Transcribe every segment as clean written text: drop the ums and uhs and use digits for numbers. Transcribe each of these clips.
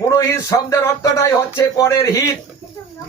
পুরোহিত শব্দের অর্থটাই হচ্ছে পরের হিত।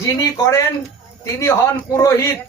যিনি করেন তিনি হন পুরোহিত,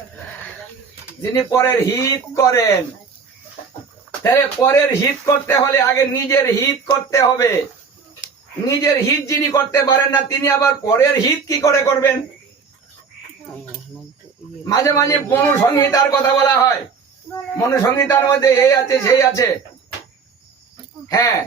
যিনি পরের হিত করেন। তাহলে পরের হিত করতে হলে আগে নিজের হিত করতে হবে। নিজের হিত যিনি করতে পারেন না, তিনি আবার পরের হিত কি করে করবেন? মাঝে মাঝে মনুসংহিতার কথা বলা হয়। মনুসংহিতার মধ্যে এই আছে সেই আছে, হ্যাঁ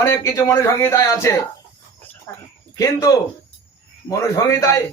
অনেক কিছু মনুসংহিতায় আছে, কিন্তু মনুসংহিতায়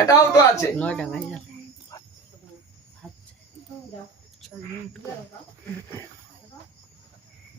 এটাও তো আছে।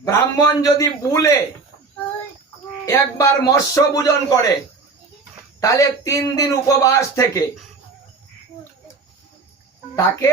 ব্রাহ্মণ যদি ভুলে একবার মৎস্য ভোজন করে, তাহলে 3 দিন উপবাস থেকে তাকে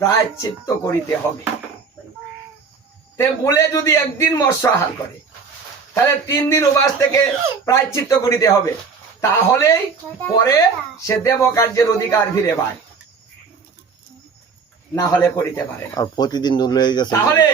প্রায়শ্চিত্ত করিতে হবে। তে ভুলে যদি একদিন মৎস্য আহার করে, তাহলে 3 দিন উপবাস থেকে প্রায়শ্চিত্ত করিতে হবে। তাহলেই পরে সে দেব কার্যের অধিকার ফিরে পায়, না হলে করিতে পারে না। আর প্রতিদিন তাহলে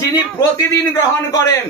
যিনি প্রতিদিন গ্রহণ করেন,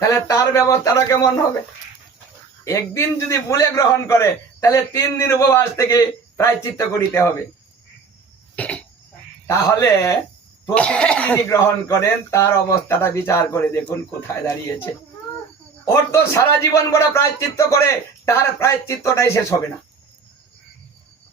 তাহলে তার ব্যবস্থাটা কেমন হবে? একদিন যদি ভুলে গ্রহণ করে, তাহলে 3 দিন উপবাস থেকে প্রায়শ্চিত্ত করিতে হবে। তাহলে প্রতিদিন যিনি গ্রহণ করেন, তার অবস্থাটা বিচার করে দেখুন কোথায় দাঁড়িয়েছে। ওর তো সারা জীবন বড় প্রায়শ্চিত্ত করে, তার প্রায়শ্চিত্তটাই শেষ হবে না।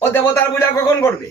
ও দেবতার পূজা কখন করবে?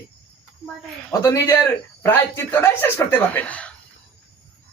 ও তো নিজের প্রায়শ্চিত্তটাই শেষ করতে পারবে না।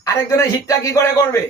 আরেকজনের হিতটা কি করে করবে?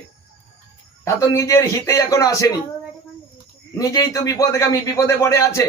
তা তো নিজের হিতেই এখনো আসেনি, নিজেই তো বিপদগামী, বিপদে পড়ে আছে।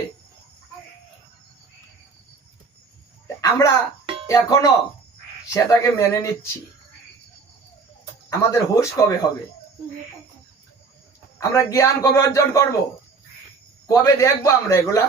আমরা এখনো সেটাকে মেনে নিচ্ছি। আমাদের হুঁশ কবে হবে? আমরা জ্ঞান কবে অর্জন করব? কবে দেখবো আমরা এগুলা?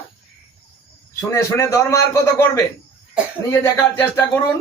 শুনে শুনে ধর্ম আর কত করবেন? নিজে দেখার চেষ্টা করুন।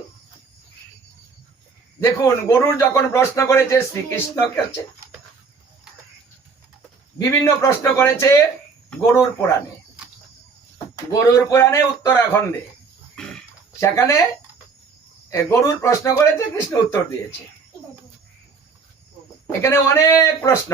দেখুন, গরুর যখন প্রশ্ন করেছে শ্রীকৃষ্ণকে, হচ্ছে বিভিন্ন প্রশ্ন করেছে গরুর পুরাণে। গরুর পুরাণে উত্তরাখণ্ডে, সেখানে গরুর প্রশ্ন করেছে, কৃষ্ণ উত্তর দিয়েছে। এখানে অনেক প্রশ্ন,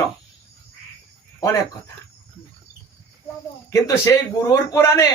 অনেক কথা, কিন্তু সেই গরুর পুরাণে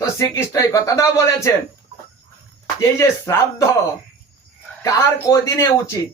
তো শ্রীকৃষ্ণ এই কথাটাও বলেছেন, এই যে শ্রাদ্ধ কার কদিনে উচিত,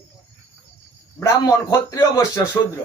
ব্রাহ্মণ, ক্ষত্রিয়, বৈশ্য, শূদ্র,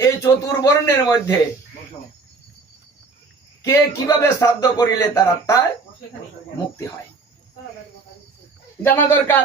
এই চতুর্বর্ণের মধ্যে কে কিভাবে শ্রাদ্ধ করিলে তার আত্মায় মুক্তি হয় জানা দরকার।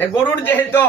গরুর যেহেতু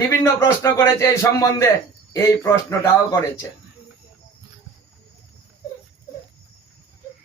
বিভিন্ন প্রশ্ন করেছে এই সম্বন্ধে, এই প্রশ্নটাও করেছে।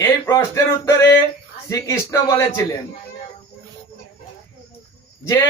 এই প্রশ্নের উত্তরে শ্রীকৃষ্ণ বলেছিলেন যে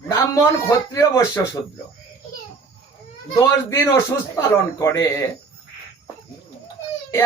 ব্রাহ্মণ, ক্ষত্রিয়, বৈশ্য, শূদ্র 10 দিন অসুস্থ পালন করে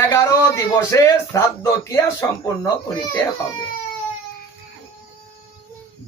11 দিবসে শ্রাদ্ধ ক্রিয়া সম্পূর্ণ করিতে হবে।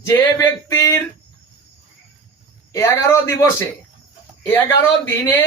যে ব্যক্তির 11 দিবসে 11 দিনে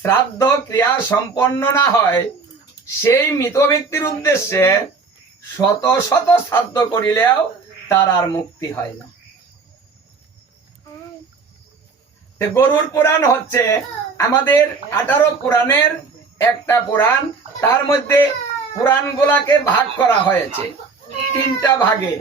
শ্রাদ্ধ ক্রিয়া সম্পন্ন না হয়, সেই মৃত ব্যক্তির উদ্দেশ্যে শত শত শ্রাদ্ধ করিলেও তার আর মুক্তি হয় না। গরুর পুরাণ হচ্ছে আমাদের 18 পুরাণের একটা পুরাণ। তার মধ্যে পুরাণগুলাকে ভাগ করা হয়েছে 3টা ভাগে,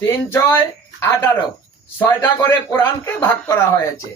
3 × 6 = 18, 6টা করে পুরাণকে ভাগ করা হয়েছে,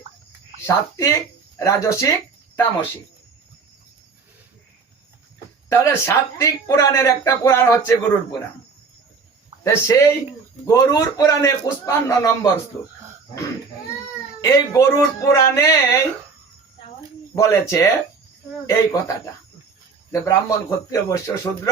সাত্ত্বিক, রাজসিক, তামসিক। তাহলে সাত্ত্বিক পুরাণের একটা পুরাণ হচ্ছে গরুর পুরাণ। সেই গরুর পুরাণে 55 নম্বর শ্লোক। এই গরুর পুরাণে বলেছে এই কথাটা যে ব্রাহ্মণ, ক্ষত্রিয়, বৈশ্য, শূদ্র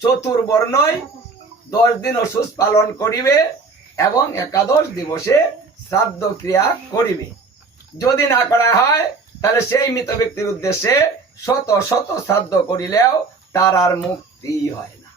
চতুর্বর্ণই 10 দিন অসুস্থ পালন করিবে এবং 11 দিবসে শ্রাদ্ধ ক্রিয়া করিবে। যদি না করা হয়, তাহলে সেই মৃত ব্যক্তির উদ্দেশ্যে শত শত শ্রাদ্ধ করিলেও তার আর মুক্তি হয় না।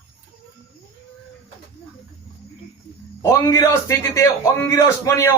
অঙ্গিরস স্থিতিতে অঙ্গিরসমণীয়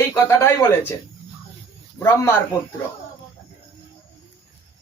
এই কথাটাই বলেছেন। ব্রহ্মার পুত্র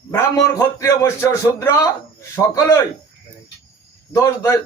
ব্রাহ্মণ, ক্ষত্রিয়, বৈশ্য, শূদ্র সকলেই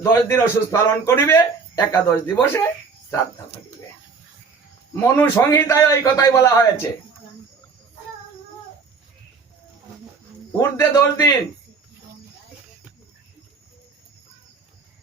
10 দিন অসুস্থ পালন করিবে, 11 দিবসে শ্রাদ্ধ করিবে। মনু সংহিতায় এই কথাই বলা হয়েছে। ঊর্ধ্বে 10 দিন,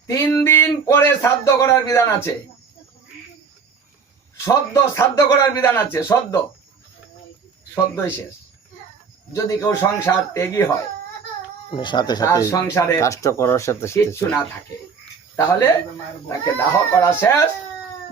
3 দিন পরে শ্রাদ্ধ করার বিধান আছে, সদ্য শ্রাদ্ধ করার বিধান আছে। সদ্যই শেষ। যদি কেউ সংসার ত্যাগী হয়, সাথে তার সাথে সংসারে কাষ্ট করার সাথে কিচ্ছু না থাকে, তাহলে তাকে দাহ করা শেষ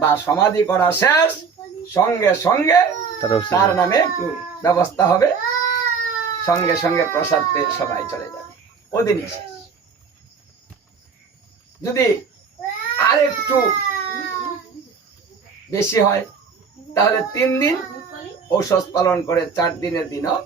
বা সমাধি করা শেষ, সঙ্গে সঙ্গে তার নামে একটু ব্যবস্থা হবে, সঙ্গে সঙ্গে প্রসাদ পেয়ে সবাই চলে যাবে, ওদিনই শেষ। যদি আর একটু বেশি হয় তাহলে 3 দিন ঔষধ পালন করে 4 দিনের দিনও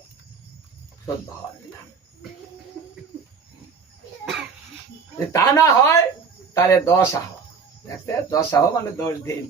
শুদ্ধ হওয়ার বিধান। যদি তা না হয় তাহলে 10 আহ, 10 আহ মানে 10 দিন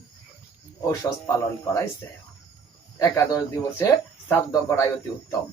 ঔষধ পালন করাই শ্রেয়। 11 দিবসে শ্রাদ্ধ করাই অতি উত্তম।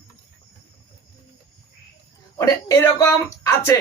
মানে এরকম আছে,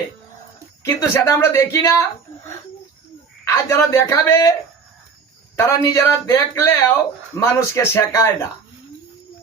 কিন্তু সেটা আমরা দেখি না। আর যারা দেখাবে তারা নিজেরা দেখলেও মানুষকে শেখায় না।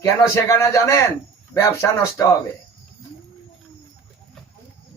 কেন শেখায় না জানেন? ব্যবসা নষ্ট হবে।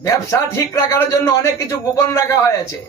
ব্যবসা ঠিক রাখার জন্য অনেক কিছু গোপন রাখা হয়েছে।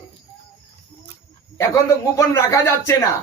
এখন তো গোপন রাখা যাচ্ছে না,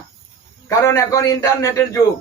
কারণ এখন ইন্টারনেটের যুগ।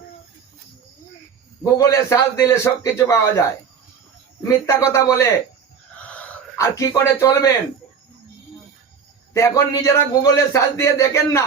গুগলে সার্চ দিলে সব কিছু পাওয়া যায়। মিথ্যা কথা বলে আর কি করে চলবেন? তো এখন নিজেরা গুগলে সার্চ দিয়ে দেখেন না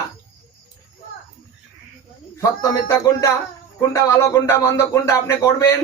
সত্য মিথ্যা কোনটা, কোনটা ভালো কোনটা মন্দ, কোনটা আপনি করবেন।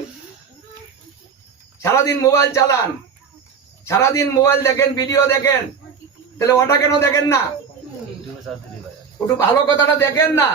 সারাদিন মোবাইল চালান, সারাদিন মোবাইল দেখেন, ভিডিও দেখেন, তাহলে ওটা কেন দেখেন না? একটু ভালো কথাটা দেখেন না।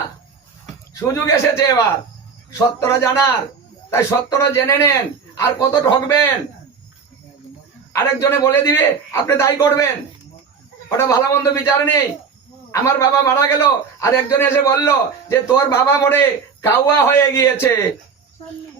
সুযোগ এসেছে এবার সত্যটা জানার, তাই সত্যটা জেনে নেন। আর কত ঠকবেন? আরেকজনে বলে দিবে, আপনি দায়ী করবেন। ওটা ভালো মন্দ বিচার নেই। আমার বাবা মারা গেল, আর একজন এসে বলল যে তোর বাবা মরে কাউয়া হয়ে গিয়েছে,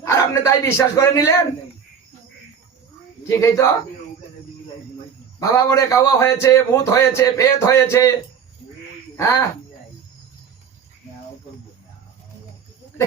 আর আপনি তাই বিশ্বাস করে নিলেন। ঠিকই তো, বাবা মরে কাউয়া হয়েছে, ভূত হয়েছে, পেট হয়েছে। হ্যাঁ,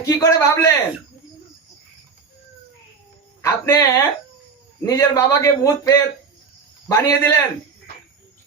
কি করে ভাবলেন? আপনি নিজের বাবাকে ভূত পেট বানিয়ে দিলেন।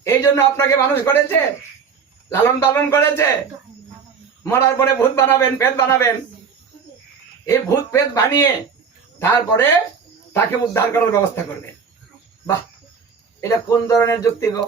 এই জন্য আপনাকে মানুষ করেছে, লালন পালন করেছে। মরার পরে ভূত বানাবেন, পেট বানাবেন। এই ভূত পেট বানিয়ে তারপরে তাকে উদ্ধার করার ব্যবস্থা করবেন। বাহ, এটা কোন ধরনের যুক্তি গো?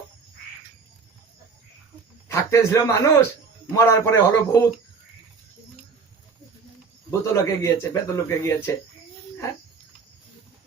থাকতে ছিল মানুষ, মরার পরে হলো ভূত। ভূত লোকে গিয়েছে, পেট লোকে গিয়েছে, হ্যাঁ,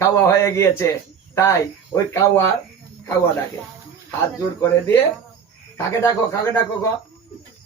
কাওয়া হয়ে গিয়েছে। তাই ওই কাওয়া ডাকে, হাত জোর করে দিয়ে, কাকে ডাকো, কাকে ডাকো গো,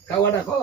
কাওয়া ডাকো।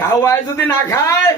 কাওয়ায় যদি না খায়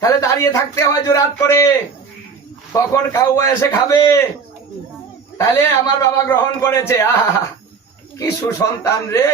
তাহলে দাঁড়িয়ে থাকতে হয় জোরাত করে, কখন কাওয়া এসে খাবে। তাহলে আমার বাবা গ্রহণ করেছে, আহা কি সুসন্তান রে।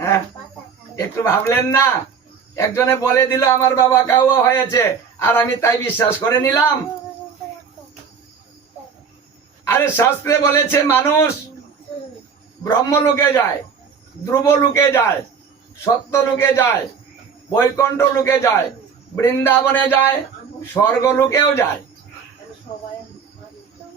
হ্যাঁ, একটু ভাবলেন না? একজনে বলে দিল আমার বাবা কাওয়া হয়েছে, আর আমি তাই বিশ্বাস করে নিলাম। আরে শাস্ত্রে বলেছে মানুষ ব্রহ্মলোকে যায়, ধ্রুবলোকে যায়, সত্যলোকে যায়, বৈকুণ্ঠ লোকে যায়, বৃন্দাবনে যায়, স্বর্গলোকেও যায়,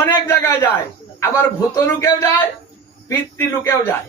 অনেক জায়গায় যায়। আবার ভূতলোকেও যায়, পিতৃলোকেও যায়।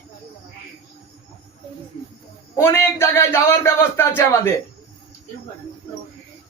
অনেক জায়গায় যাওয়ার ব্যবস্থা আছে আমাদের।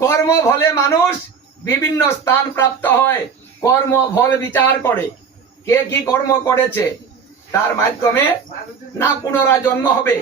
কর্ম ফলে মানুষ বিভিন্ন স্থান প্রাপ্ত হয়। কর্ম ফল বিচার করে, কে কি কর্ম করেছে, তার মাধ্যমে না পুনরায় জন্ম হবে,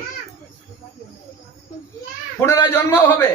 পুনরায় জন্ম হবে।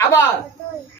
আবার